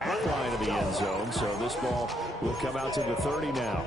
Flying to the end zone, so this ball will come out to the 30 now.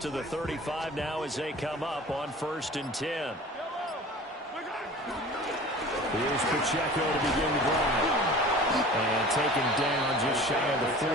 To the 35 now as they come up on 1st and 10. Here's Pacheco to begin the drive. And taken down just shy of the 40.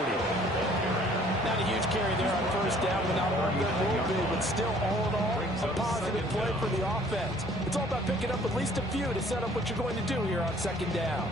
Not a huge carry there on 1st down, but not one that will be, but still all in all, a positive play for the offense. It's all about picking up at least a few to set up what you're going to do here on 2nd down.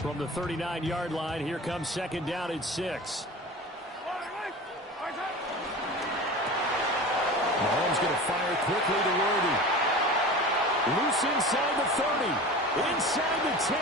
From the 39-yard line, here comes 2nd down and 6. Mahomes going to fire quickly to Worthy. Loose inside the 30. Inside the 10.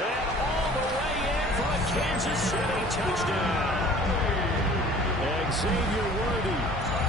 And all the way in for a Kansas City touchdown. Xavier Worthy,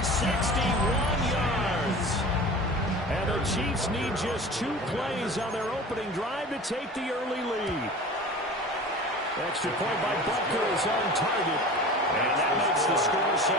61 yards. And the Chiefs need just 2 plays on their opening drive to take the early lead. Extra point by Butker is on target. And that makes the score 7-0.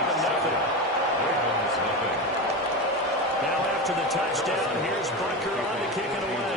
Now after the touchdown, here's Butker on to kick it away.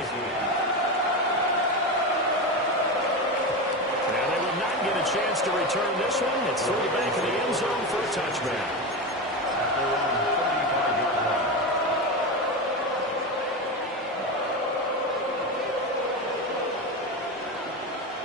And they will not get a chance to return this one. It's through the back of the end zone for a touchback.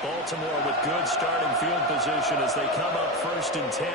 Baltimore with good starting field position as they come up 1st and 10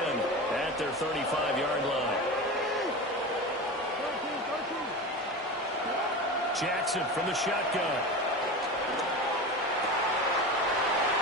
at their 35-yard line. Jackson from the shotgun.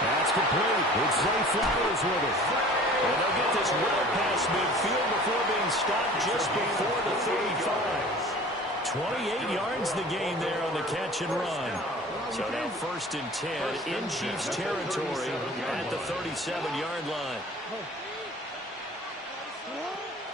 That's complete. It's Zay Flowers with it. And they'll get this well past midfield before being stopped just before the 35. 28 yards the gain there on the catch and run. So now 1st and 10 in Chiefs territory at the 37-yard line.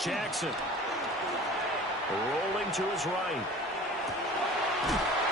Jackson rolling to his right.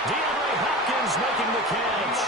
DeAndre Hopkins making the catch.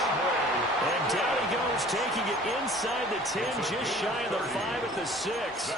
And down he goes, taking it inside the 10, just shy of the 5 at the 6.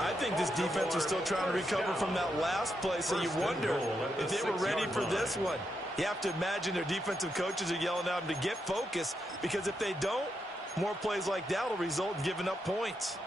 I think this defense was still trying to recover from that last play, so you wonder if they were ready for this one. You have to imagine their defensive coaches are yelling at them to get focused, because if they don't, more plays like that will result in giving up points.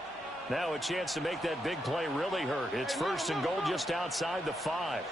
Now a chance to make that big play really hurt. It's 1st and goal just outside the 5.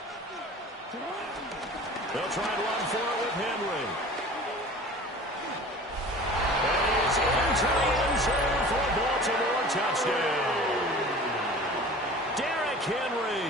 They'll try and run for it with Henry. And he's into the end zone for a Baltimore touchdown. Derrick Henry,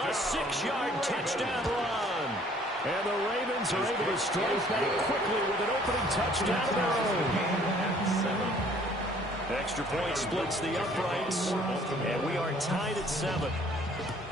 a 6-yard touchdown run. And the Ravens are able to strike back quickly with an opening touchdown of their own. Extra point splits the uprights, and we are tied at 7.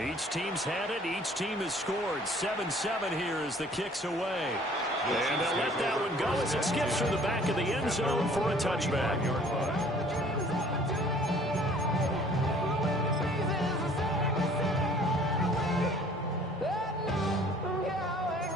Each team's had it. Each team has scored. 7-7 here as the kick's away. And they'll let that one go as it skips through the back of the end zone for a touchback.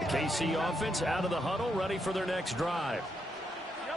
KC offense out of the huddle, ready for their next drive.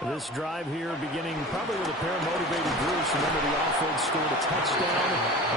This drive here beginning probably with a pair of motivated groups. Remember, the offense scored a touchdown.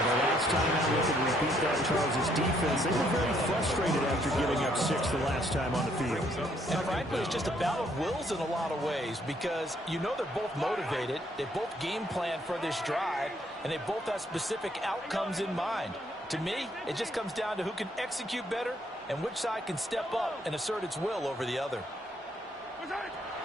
The last time out we could repeat that, Charles' defense, they were very frustrated after giving up 6 the last time on the field. And frankly, it's just a battle of wills in a lot of ways, because you know they're both motivated. They both game plan for this drive, and they both have specific outcomes in mind. To me, it just comes down to who can execute better and which side can step up and assert its will over the other.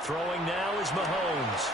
Throwing now is Mahomes.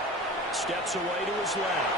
Steps away to his left.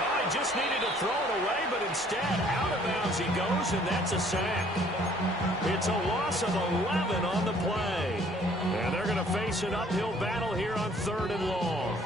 Oh, they just needed to throw it away, but instead, out of bounds he goes, and that's a sack. It's a loss of 11 on the play. And they're going to face an uphill battle here on 3rd and long.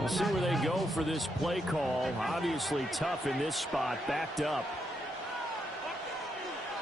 We'll see where they go for this play call. Obviously tough in this spot, backed up.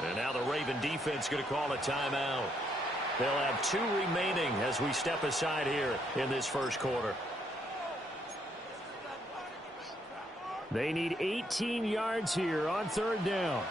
And now the Raven defense going to call a timeout. They'll have 2 remaining as we step aside here in this first quarter. They need 18 yards here on 3rd down.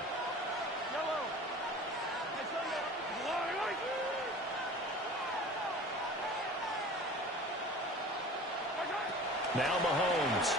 Now Mahomes.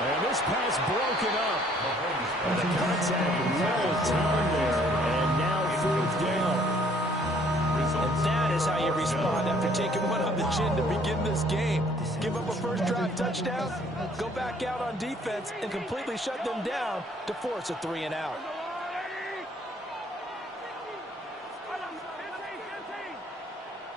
And this pass broken up. And the contact well timed there. And now 4th down. And that is how you respond after taking one on the chin to begin this game. Give up a first drive touchdown, go back out on defense, and completely shut them down to force a 3-and-out.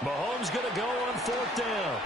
Mahomes going to go on 4th down.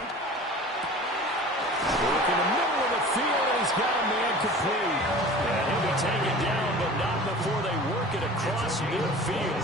Look in the middle of the field, and he's got a man complete. And he'll be taken down, but not before they work it across midfield.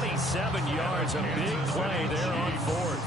27 yards, a big play there on 4th.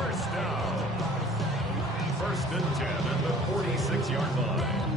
First down. 1st and 10 at the 46-yard line.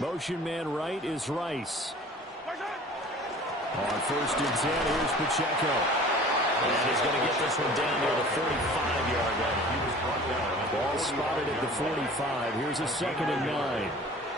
Motion man right is Rice. On 1st and 10, here's Pacheco. And he's going to get this one down near the 45-yard line. Ball spotted at the 45. Here's a 2nd and 9.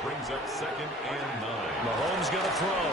Brings up 2nd and 9. Mahomes going to throw.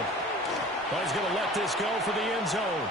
Well, he's going to let this go for the end zone.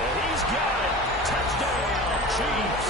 And he's got it. Touchdown, Chiefs.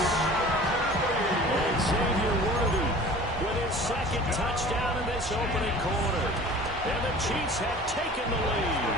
And Xavier Worthy with his 2nd touchdown in this opening quarter. And the Chiefs have taken the lead.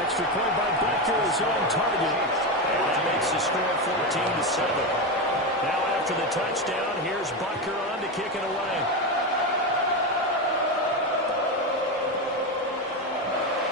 Extra point by Becker is on target. And that makes the score 14-7. Now after the touchdown, here's Butker on to kick it away.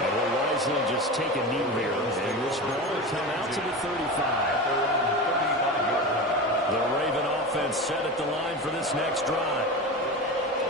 And will wisely just take a knee here. And this ball will come out to the 35. The Raven offense set at the line for this next drive.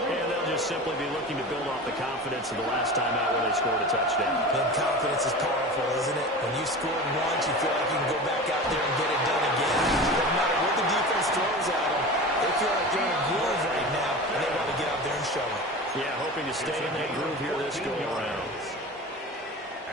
And they'll just simply be looking to build off the confidence of the last time out where they scored a touchdown. And confidence is powerful, isn't it? When you scored once, you feel like you can go back out there and get it done again. No matter what the defense throws at them, they feel like they're in a groove right now, and they want to get out there and show it. Yeah, hoping to stay in that groove here this go around.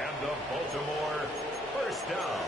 And the Baltimore first down.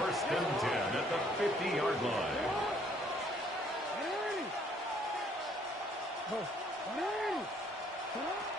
1st and 10 at the 50-yard line.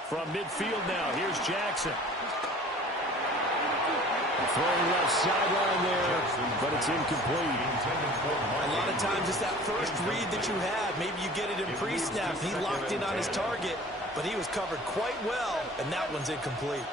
From midfield now, here's Jackson. Throwing left sideline there, but it's incomplete. A lot of times it's that first read that you have. Maybe you get it in pre-snap. He locked in on his target, but he was covered quite well, and that one's incomplete.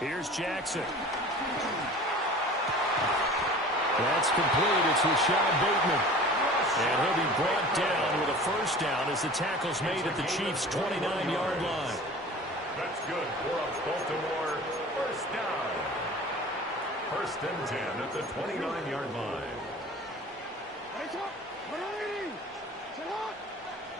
Here's Jackson. That's complete. It's Rashad Bateman. And he'll be brought down with a first down as the tackle's made at the Chiefs' 29-yard line. That's good for a Baltimore first down. 1st and 10 at the 29-yard line.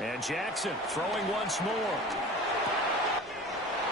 And Jackson throwing once more.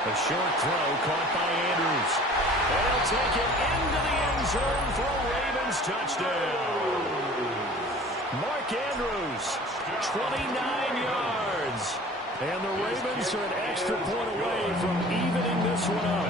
A short throw caught by Andrews. And he'll take it into the end zone for a Ravens touchdown. Mark Andrews, 29 yards. And the Ravens are an extra point away from evening this one up.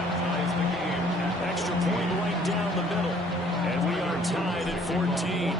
Extra point right down the middle. And we are tied at 14.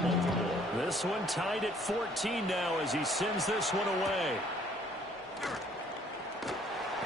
This one tied at 14 now as he sends this one away.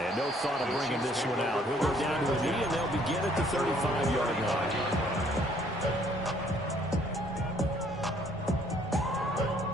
And no thought of bringing this one out. He'll go down to a knee, and they'll begin at the 35-yard line.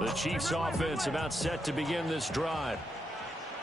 The Chiefs offense about set to begin this drive.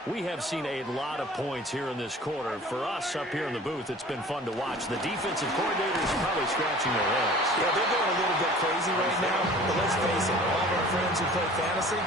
We have seen a lot of points here in this quarter. For us up here in the booth, it's been fun to watch. The defensive coordinators are probably scratching their heads. Yeah, they're going a little bit crazy right now. But let's face it, all of our friends who play fantasy,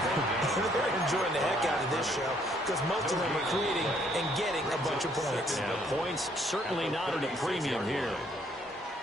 they're enjoying the heck out of this show because most of them are creating and getting a bunch of points. Yeah, points certainly not at a premium here.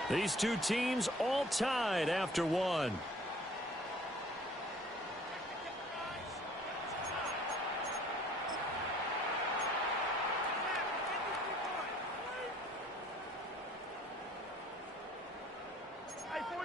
These two teams all tied after one.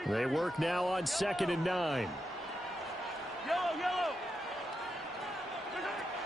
They work now on 2nd and 9.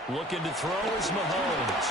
Looking to throw is Mahomes.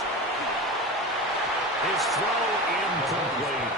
His throw incomplete.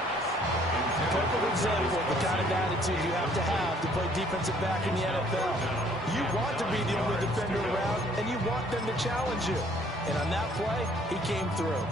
Perfect example of the kind of attitude you have to play defensive back in the NFL. You want to be the only defender around, and you want them to challenge you. And on that play, he came through.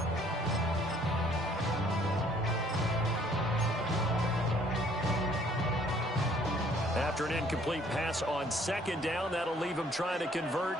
After an incomplete pass on 2nd down, that'll leave him trying to convert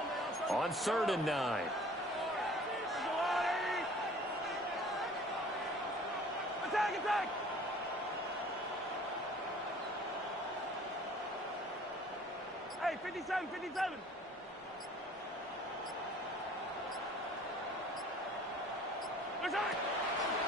on 3rd and 9. Attack! Hey, 57.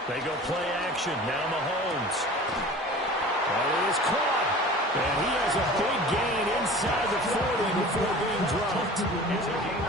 They go play action. Now Mahomes. That is caught. And he has a big gain inside the 40 before being dropped.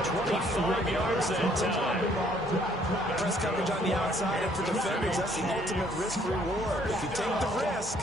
25 yards that time. Press coverage on the outside, and for defenders, that's the ultimate risk-reward. If you take the risk,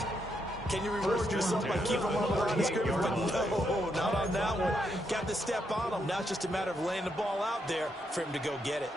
can you reward yourself by keeping them on the line of scrimmage? But no, not on that one. Got to step on him. Now it's just a matter of laying the ball out there for him to go get it.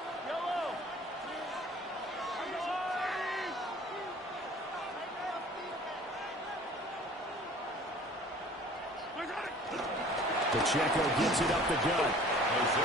Pacheco gets it up the gut.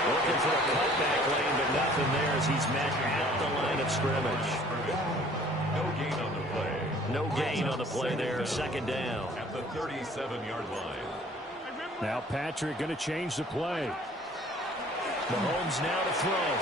Looking for a cutback lane, but nothing there as he's met at the line of scrimmage. No gain on the play. No gain on the play there. 2nd down. At the 37-yard line. Now Patrick going to change the play. Mahomes now to throw.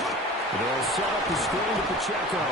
They'll set up the screen to Pacheco.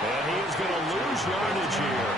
And he is going to lose yardage here.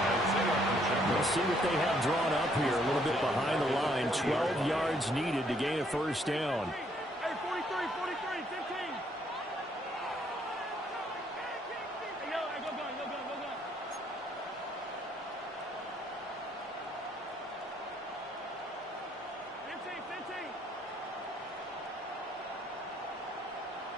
We'll see what they have drawn up here. A little bit behind the line. 12 yards needed to gain a 1st down. Hey, 43, 15. Hey, go gun. 15.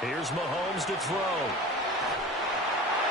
Here's Mahomes to throw.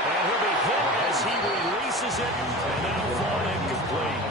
And he'll be hit as he releases it. And that'll fall incomplete.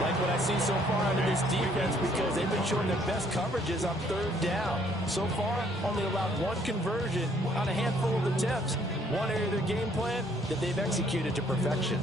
Like what I see so far out of this defense, because they've been showing their best coverages on 3rd down. So far, only allowed one conversion on a handful of attempts. One area of their game plan that they've executed to perfection.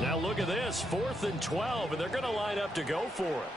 Now look at this. 4th and 12, and they're going to line up to go for it.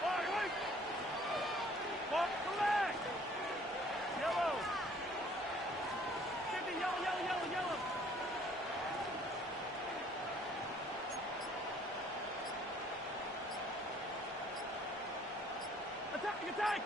Attack!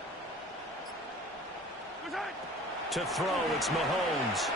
To throw, it's Mahomes.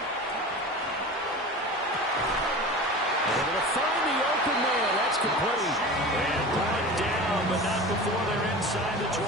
Able to find the open man. That's complete. And brought down, but not before they're inside the 25.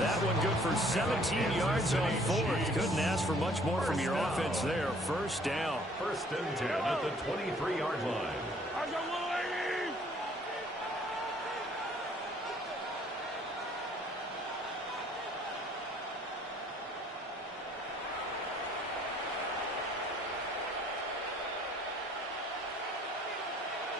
That one good for 17 yards on 4th. Couldn't ask for much more from your offense there. 1st down. 1st and 10 at the 23-yard line.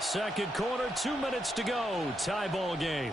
Second quarter, 2 minutes to go. Tie ball game.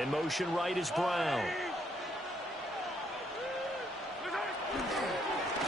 In motion right is Brown.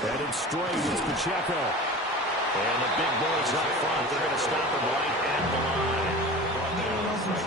Headed straight is Pacheco. And the big boys up front. They're going to stop him right at the line.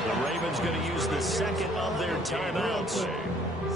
The Ravens going to use the second of their timeouts.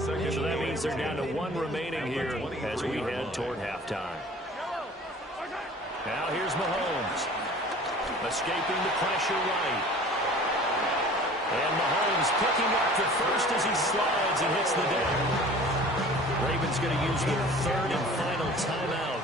So that means they're down to one remaining here as we head toward halftime. Now here's Mahomes. Escaping the pressure right. And Mahomes picking up the first as he slides and hits the deck. Ravens going to use their third and final timeout.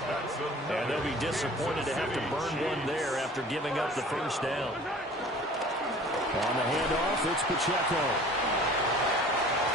And they'll be disappointed to have to burn one there after giving up the first down. On the handoff, it's Pacheco.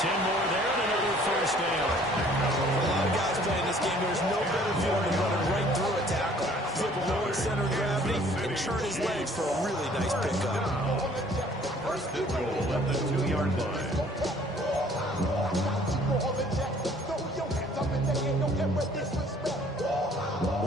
10 more there and another first down. For a lot of guys playing this game, there's no better feeling than running right through a tackle. Flip a lower center of gravity and turn his legs for a really nice pickup. First and goal at the 2-yard line.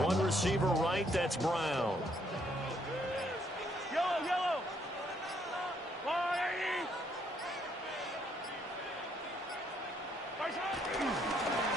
One receiver right, that's Brown. Yellow.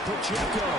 Pacheco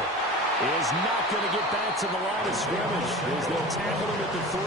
is not going to get back to the line of scrimmage as they'll tackle him at the 3.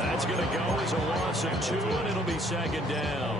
That's going to go as a loss of 2, and it'll be second down.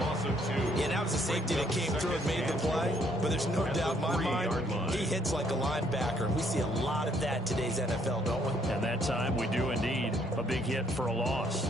Yeah, that was a safety that came through and made the play, but there's no doubt in my mind, he hits like a linebacker. We see a lot of that in today's NFL, don't we? And that time we do indeed a big hit for a loss.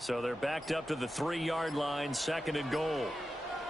So they're backed up to the 3-yard line, second and goal.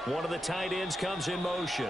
One of the tight ends comes in motion.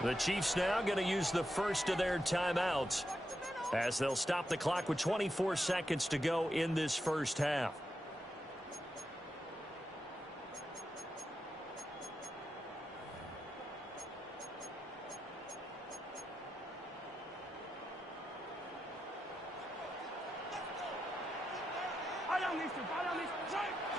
The Chiefs now going to use the first of their timeouts as they'll stop the clock with 24 seconds to go in this first half.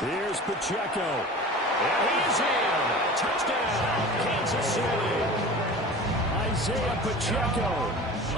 Here's Pacheco. And he's in. Touchdown, Kansas City. Isaiah Pacheco.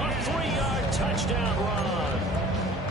A 3-yard touchdown run.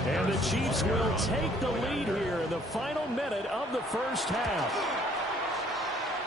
And the Chiefs will take the lead here in the final minute of the first half.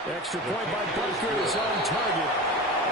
Extra point by Butker is on target.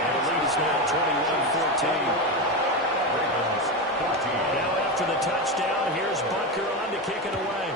And the lead is now 21-14. Now after the touchdown, here's Butker on to kick it away.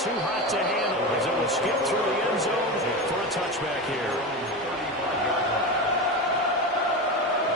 Too hot to handle as it will skip through the end zone for a touchback here.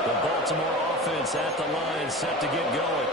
The Baltimore offense at the line set to get going.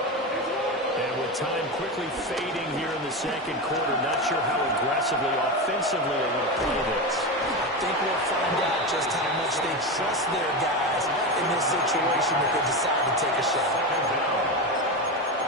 And with time quickly fading here in the second quarter, not sure how aggressively, offensively they're going to play this. I think we'll find out just how much they trust their guys in this situation if they decide to take a shot.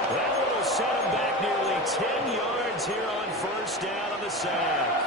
That one will set them back nearly 10 yards here on first down on the sack.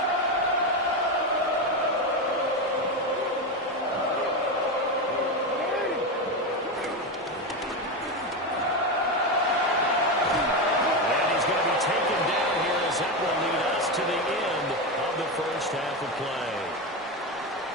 And he's going to be taken down here as that will lead us to the end of the first half of play.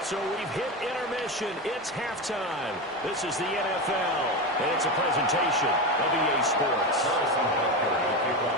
So we've hit intermission. It's halftime. This is the NFL, and it's a presentation of EA Sports.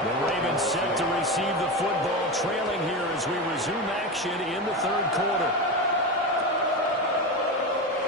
The Ravens set to receive the football, trailing here as we resume action in the third quarter.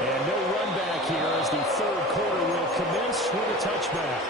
And no run back here as the third quarter will commence with a touchback.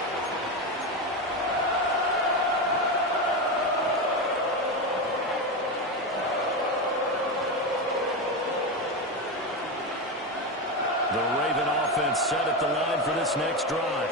The Raven offense set at the line for this next drive.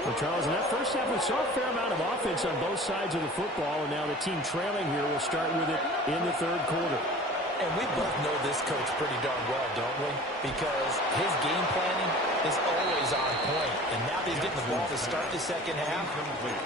Well, Charles, in that first half, we saw a fair amount of offense on both sides of the football, and now the team trailing here will start with it in the third quarter. And we both know this coach pretty darn well, don't we? Because his game planning is always on point. And now that he's getting the ball to start the second half,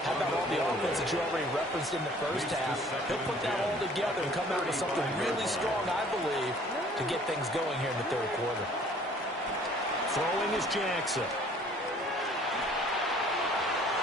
how about all the offense that you already referenced in the first half? He'll put that all together and come out with something really strong, I believe, to get things going here in the third quarter. Throwing is Jackson.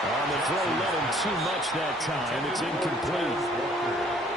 On the throw, let him too much that time. It's incomplete.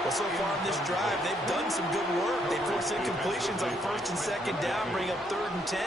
Well, so far in this drive, they've done some good work. They force incompletions on first and second down, bring up 3rd and 10.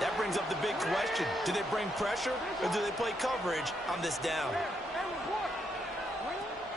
That brings up the big question. Do they bring pressure or do they play coverage on this down?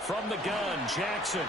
From the gun, Jackson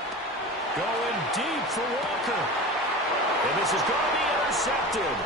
going deep for Walker. And this is going to be intercepted.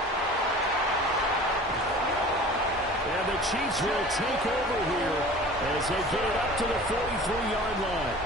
And the Chiefs will take over here as they get it up to the 43-yard line.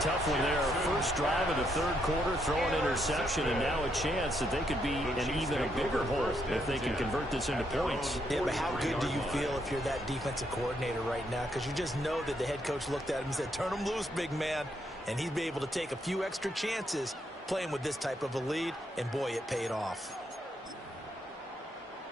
Tough one there. First drive of the third quarter, throw an interception, and now a chance that they could be in even a bigger hole if they can convert this into points. Yeah, but how good do you feel if you're that defensive coordinator right now? Because you just know that the head coach looked at him and said, turn him loose, big man. And he'd be able to take a few extra chances playing with this type of a lead, and boy, it paid off.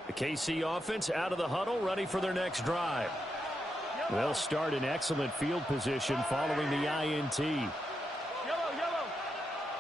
The KC offense out of the huddle, ready for their next drive. They'll start in excellent field position following the INT. Yellow, yellow.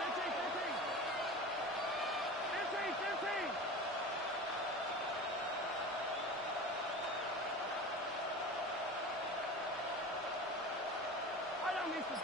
15, 15. 15. I don't need to.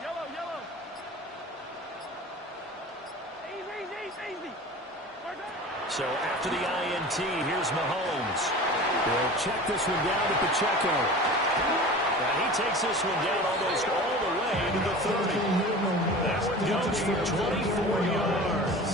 Yellow, yellow. Easy. So after the INT, here's Mahomes. They'll check this one down to Pacheco. And he takes this one down almost all the way to the 30. That one goes for 24 yards.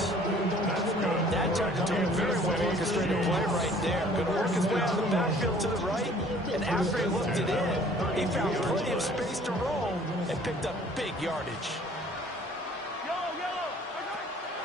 That turned into a very well-orchestrated play right there. Could work his way out of the backfield to the right, and after he looked it in, he found plenty of space to roll and picked up big yardage.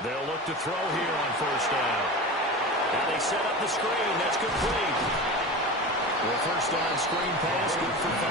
They'll look to throw here on first down. Now they set up the screen. That's complete. Well, first down screen pass, good for 5.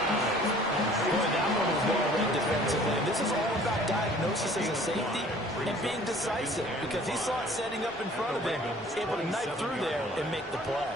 Boy, that one was well read defensively. This is all about diagnosis as a safety and being decisive because he saw it setting up in front of him, able to knife through there and make the play.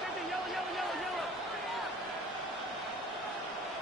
Yellow.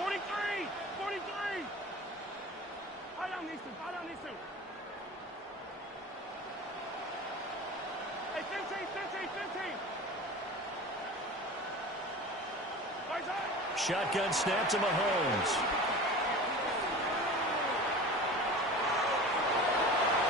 43. I don't need to. Hey, 15. Shotgun snap to Mahomes.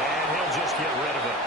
And he'll just get rid of it.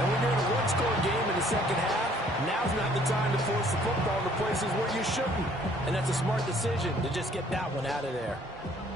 And when you're in a one-score game in the second half, now's not the time to force the football to places where you shouldn't. And that's a smart decision to just get that one out of there.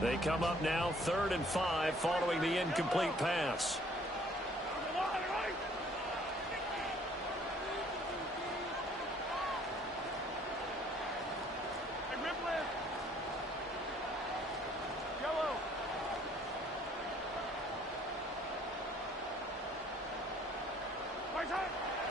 They come up now 3rd and 5 following the incomplete pass.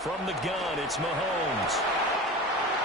From the gun, it's Mahomes.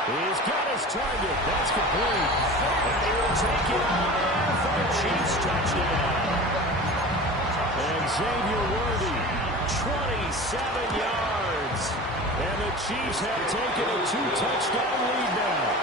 He's got his target. That's complete. And he will take it on for the Chiefs touchdown. And Xavier Worthy, 27 yards. And the Chiefs have taken a 2-touchdown lead now.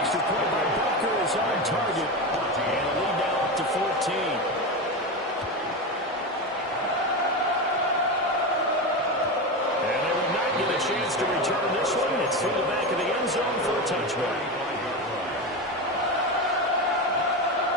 Extra point by Booker is on target. And a lead now up to 14. A chance to return this one. It's through the back of the end zone for a touchback.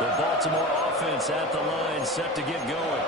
The Baltimore offense at the line, set to get going.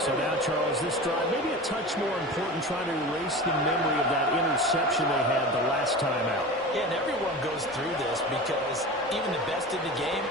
So now, Charles, this drive maybe a touch more important, trying to erase the memory of that interception they had the last time out. Yeah, and everyone goes through this because even the best in the game,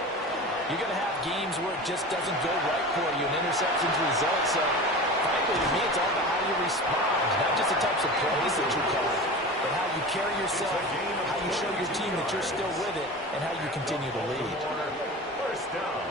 you're going to have games where it just doesn't go right for you, and interceptions result. So, frankly, to me, it's all about how you respond. Not just the types of plays that you call, but how you carry yourself, how you show your team that you're still with it, and how you continue to lead. First down.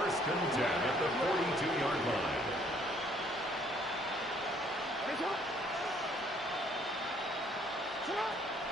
1st and 10 at the 42-yard line.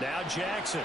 Now Jackson.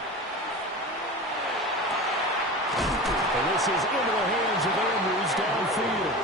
And this is into the hands of Andrews downfield.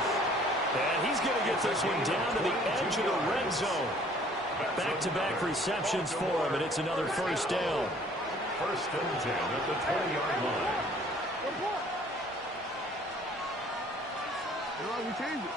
And he's going to get this one down to the edge of the red zone. Back-to-back receptions for him, and it's another first down. 1st and 10 at the 20-yard line. No, we changed it.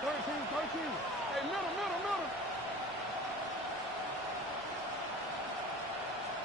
13. Hey, middle.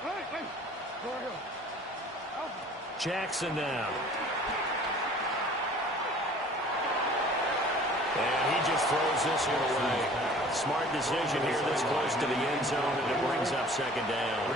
Hey. Go right here. Alpha. Jackson now. And he just throws this one away. Smart decision here this close to the end zone, and it brings up second down.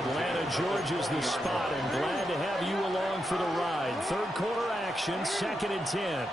Atlanta, Georgia's the spot, and glad to have you along for the ride. Third quarter action, 2nd and 10.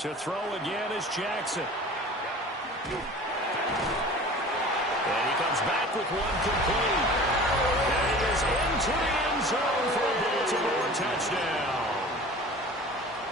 To throw again is Jackson. And he comes back with one complete. And he is into the end zone for a Baltimore touchdown.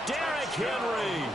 Derrick Henry.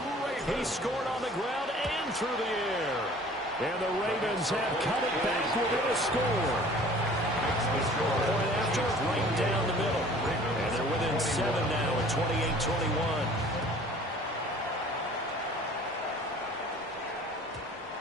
He scored on the ground and through the air. And the Ravens have cut it back within a score. Point after, right down the middle. And they're within 7 now at 28-21.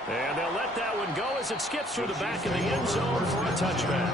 And they'll let that one go as it skips through the back of the end zone for a touchback.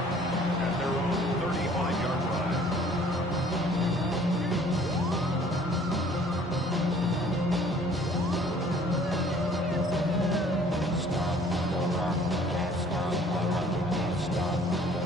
At their own 35-yard line.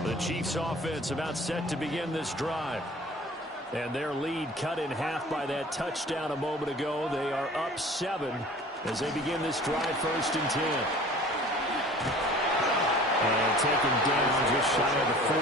The Chiefs offense about set to begin this drive. And their lead cut in half by that touchdown a moment ago. They are up 7 as they begin this drive, 1st and 10. And taken down just shy of the 40.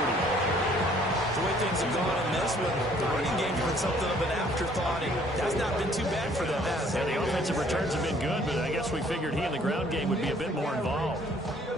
The way things have gone in this one, the running game's been something of an afterthought, and that's not been too bad for them, has it? And the offensive returns have been good, but I guess we figured he in the ground game would be a bit more involved.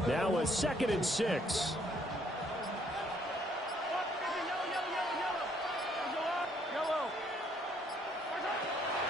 Now a 2nd and 6.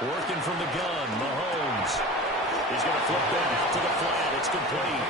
Working from the gun, Mahomes. He's going to flip that to the flat. It's complete.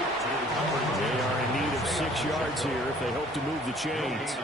They are in need of 6 yards here if they hope to move the chains.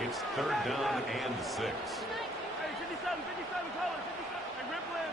It's 3rd down and 6. Hey, 57, color, 57. Hey, Ripley.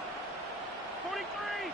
43.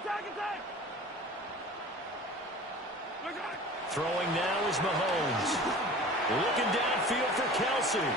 Attack. Throwing now is Mahomes. Looking downfield for Kelsey. Oh,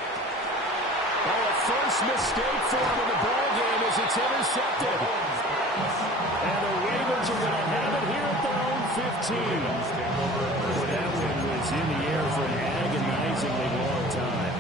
a first mistake for him in the ball game as it's intercepted. And the Ravens are going to have it here at their own 15. Well, that one was in the air for an agonizingly long time.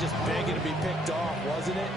Just begging to be picked off, wasn't it?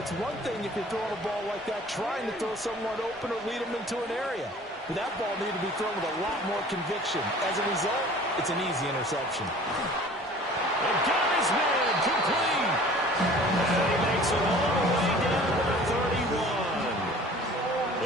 It's one thing if you're throwing a ball like that, trying to throw someone open or lead them into an area. But that ball needed to be thrown with a lot more conviction. As a result, it's an easy interception. And got his man complete. And he makes it all the way down to the 31.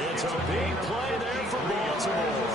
It's a big play there for Baltimore.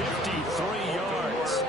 53 yards.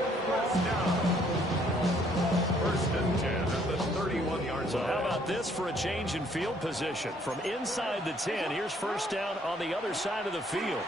Now, 1st and 10 at the 31-yard So line. how about this for a change in field position? From inside the 10, here's 1st down on the other side of the field.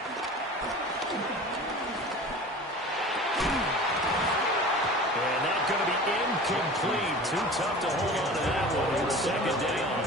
And that's going to be incomplete. Too tough to hold on to that one. It's 2nd down.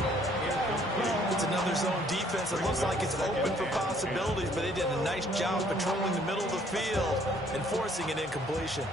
It's another zone defense. It looks like it's open for possibilities, but they did a nice job patrolling the middle of the field and forcing an incompletion.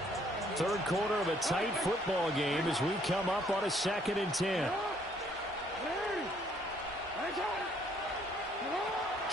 3rd quarter of a tight football game as we come up on a 2nd and 10.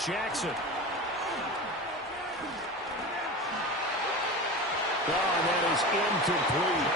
Jackson. Oh, and that is incomplete.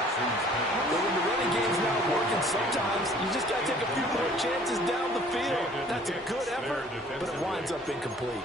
But when the running game's not working, sometimes you just got to take a few more chances down the field. That's a good effort, but it winds up incomplete.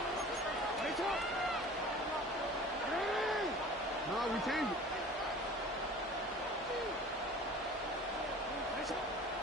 No, we changed it.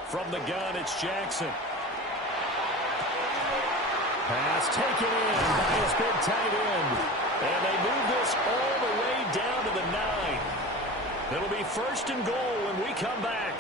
From the gun, it's Jackson. Pass taken in by his big tight end. And they move this all the way down to the 9. It'll be 1st and goal when we come back.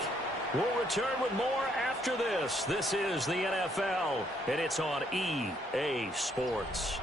We'll return with more after this. This is the NFL, and it's on EA Sports.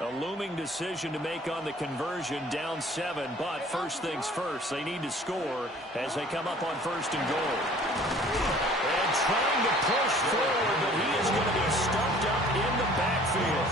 A A looming decision to make on the conversion, down 7. But first things first, they need to score as they come up on first and goal. And trying to push forward, but he is going to be stumped up in the backfield.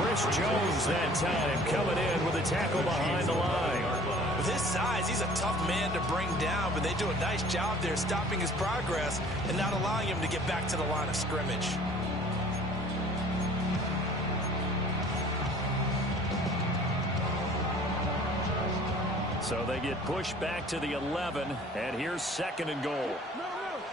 Chris Jones that time coming in with a tackle behind the line. With his size, he's a tough man to bring down, but they do a nice job there stopping his progress and not allowing him to get back to the line of scrimmage. So they get pushed back to the 11, and here's second and goal.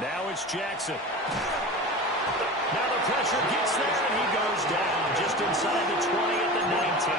Now it's Jackson. Now the pressure gets there, and he goes down just inside the 20 at the 19.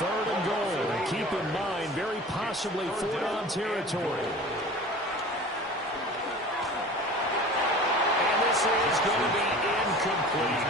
Third and goal. And keep in mind, very possibly four-down territory. And this is going to be incomplete.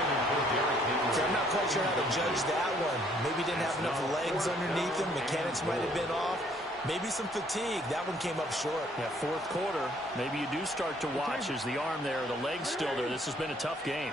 I'm not quite sure how to judge that one. Maybe didn't have enough legs underneath him. Mechanics might have been off. Maybe some fatigue. That one came up short. Yeah, fourth quarter. Maybe you do start to watch as the arm there, the leg's still there. This has been a tough game.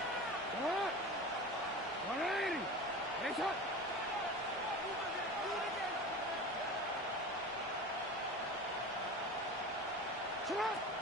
180.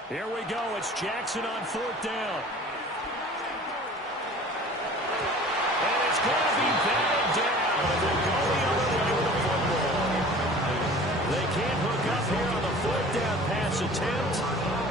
Here we go. It's Jackson on fourth down. And it's going to be batted down. And they're going the other way with the football. They can't hook up here on the fourth down pass attempt.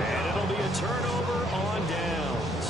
And it'll be a turnover on downs.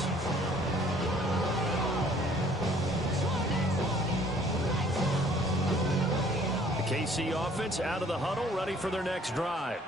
The KC offense out of the huddle, ready for their next drive.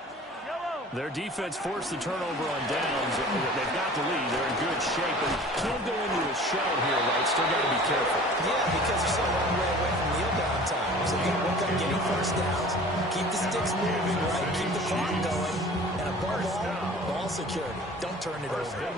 Their defense forced the turnover on downs. They've got the lead. They're in good shape. But can't go into a shell here, right? Still got to be careful. Yeah, because you're so long way away from kneel down time. So you got to work on getting first downs. Keep the sticks moving, right? Keep the clock going. And above all, ball security. Don't turn it over. At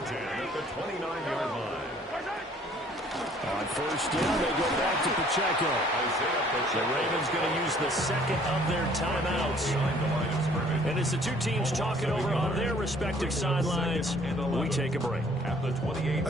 the 29-yard line. On first down, they go back to Pacheco. The Ravens going to use the second of their timeouts. And as the two teams talking over on their respective sidelines, we take a break. I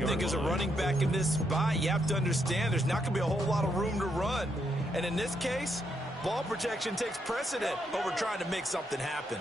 think as a running back in this spot, you have to understand there's not going to be a whole lot of room to run. And in this case, ball protection takes precedent over trying to make something happen.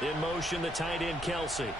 15. In motion, the tight end, Kelsey.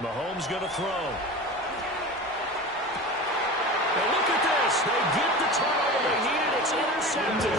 Mahomes going to throw. And look at this. They get the turnover they needed. It's intercepted.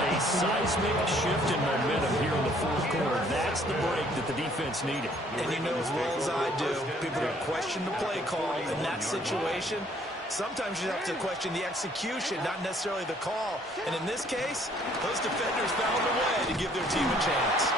A seismic shift in momentum here in the fourth quarter. That's the break that the defense needed. And you know as well as I do, people are going to question the play call in that situation. Sometimes you have to question the execution, not necessarily the call. And in this case, those defenders found a way to give their team a chance.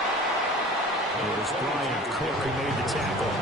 It was Brian Cook who made the tackle.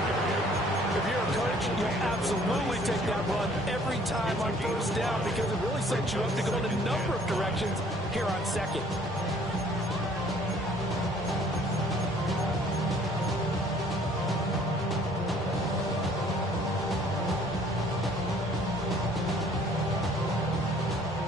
If you're a coach, you'll absolutely take that run every time on first down because it really sets you up to go in a number of directions here on second.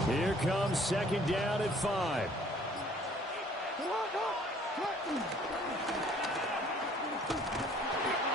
Here comes second down at 5.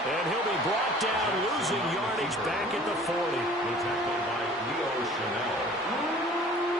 And he'll be brought down, losing yardage back at the 40. The tackle by Leo Chanel.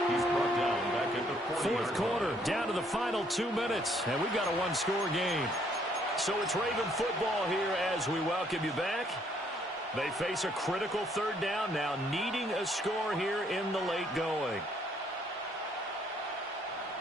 He's brought down back at the 40. Fourth quarter, down to the final 2 minutes, and we've got a one-score game. So it's Raven football here as we welcome you back. They face a critical third down now, needing a score here in the late going.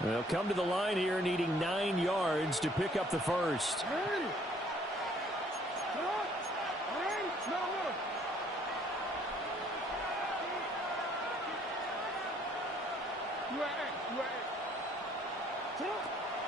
They'll come to the line here, needing 9 yards to pick up the first.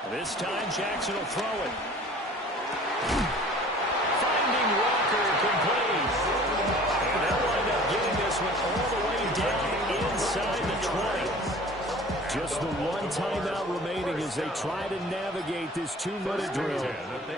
This time, Jackson will throw it. Finding Walker complete. And they'll wind up 20. Just the one timeout remaining as they try to navigate this 2-minute drill.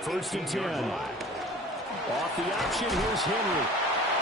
First and 10. Off the option, here's Henry.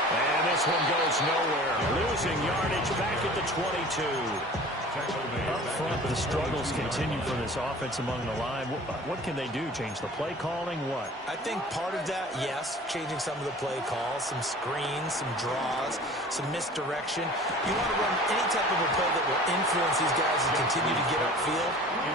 And this one goes nowhere. Losing yardage back at the 22. Up front, the struggles continue for this offense among the line. What can they do? Change the play calling? What? I think part of that, yes, changing some of the play calls, some screens, some draws, some misdirection. You want to run any type of a play that will influence these guys and continue to get upfield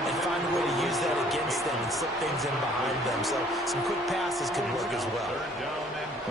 and find a way to use that against them and slip things in behind them. So some quick passes could work as well.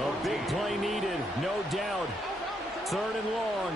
A big play needed, no doubt. Third and long.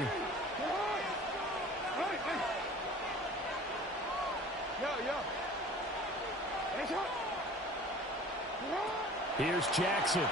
Here's Jackson. And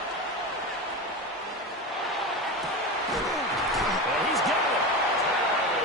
he's got it.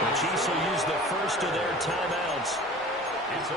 The Chiefs will use the first of their timeouts.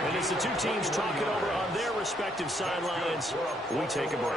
And as the two teams talk it over on their respective sidelines, we take a break.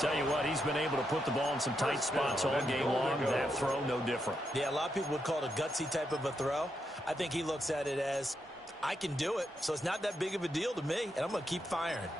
Tell you what, he's been able to put the ball in some tight spots all game long. That throw, no different. Yeah, a lot of people would call it a gutsy type of a throw. I think he looks at it as, I can do it, so it's not that big of a deal to me, and I'm going to keep firing.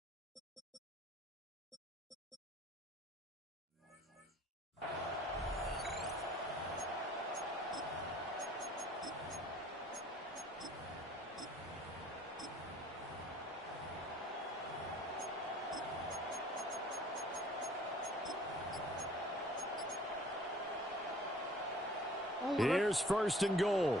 Here's first and goal.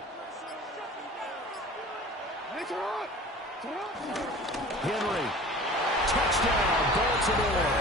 Henry. Touchdown, Baltimore.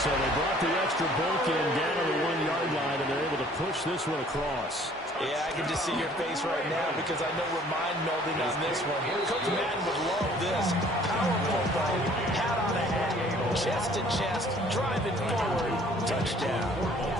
So they brought the extra bulk in down to the 1-yard line, and they're able to push this one across. Yeah, I can just see your face right now because I know we're mind melding on this one. Coach Madden would love this. Power football, hat on a hat, chest to chest, driving forward, touchdown.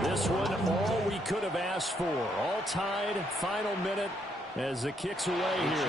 This one, all we could have asked for. All tied, final minute as the kick's away here.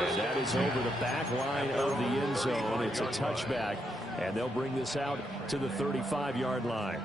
And that is over the back line of the end zone. It's a touchback, and they'll bring this out to the 35-yard line.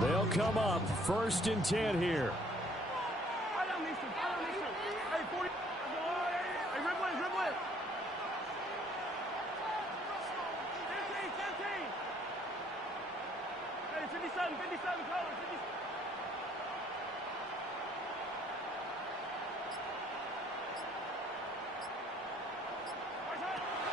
They'll come up first and 10 here.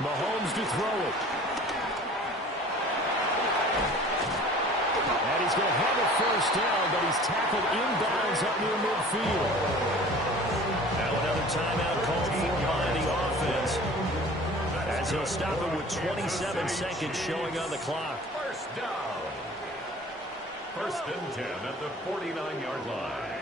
Mahomes to throw it. And he's going to have a first down, but he's tackled inbounds up near midfield. Now another timeout called for by the offense, as he'll stop it with 27 seconds showing on the clock. First down. First and 10 at the 49-yard line.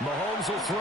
Mahomes will throw.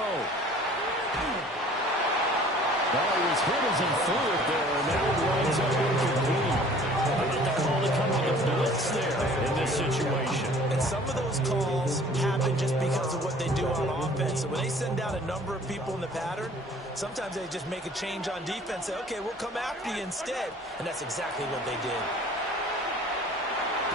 Well, he was hit as he threw it there, and that one winds up incomplete. I think the call to come with the blitz there in this situation. And some of those calls happen just because of what they do on offense. So when they send out a number of people in the pattern, sometimes they just make a change on defense, say, okay, we'll come after you instead. And that's exactly what they did.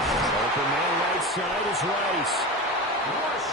Open man right side is Rice.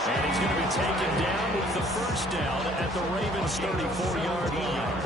And he's going to be taken down with the first down at the Ravens' 34-yard line.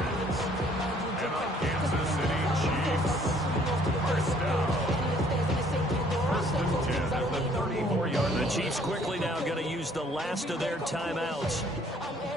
And the Kansas City Chiefs, first down. First and 10 at the 34-yard line. The Chiefs quickly now going to use the last of their timeouts.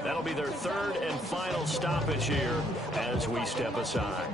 That'll be their third and final stoppage here as we step aside.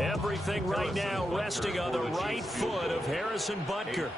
Everything right now resting on the right foot of Harrison Butker.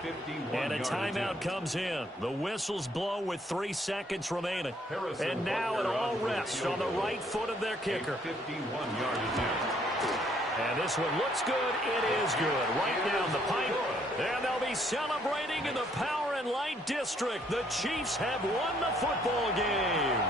And a timeout comes in. The whistles blow with 3 seconds remaining. And now it all rests on the right foot of their kicker. 51-yard attempt. And this one looks good. It is good. Right down the pipe. And they'll be celebrating in the Power and Light District. The Chiefs have won the football game.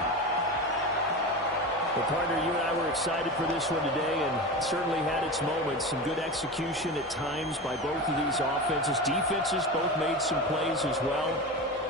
Well, partner, you and I were excited for this one today, and certainly had its moments. Some good execution at times by both of these offenses. Defenses both made some plays as well.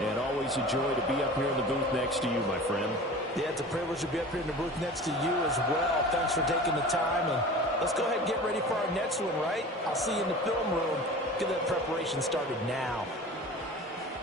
And always a joy to be up here in the booth next to you, my friend. Yeah, it's a privilege to be up here in the booth next to you as well. Thanks for taking the time, and let's go ahead and get ready for our next one, right? I'll see you in the film room. Get that preparation started now.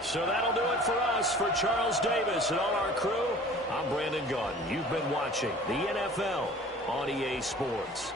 So that'll do it for us. For Charles Davis and all our crew, I'm Brandon Gaudin. You've been watching the NFL on EA Sports.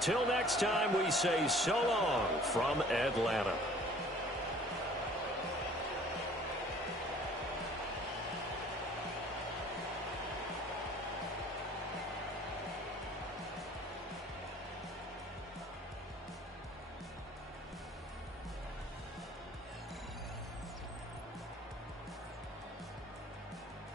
Till next time, we say so long from Atlanta.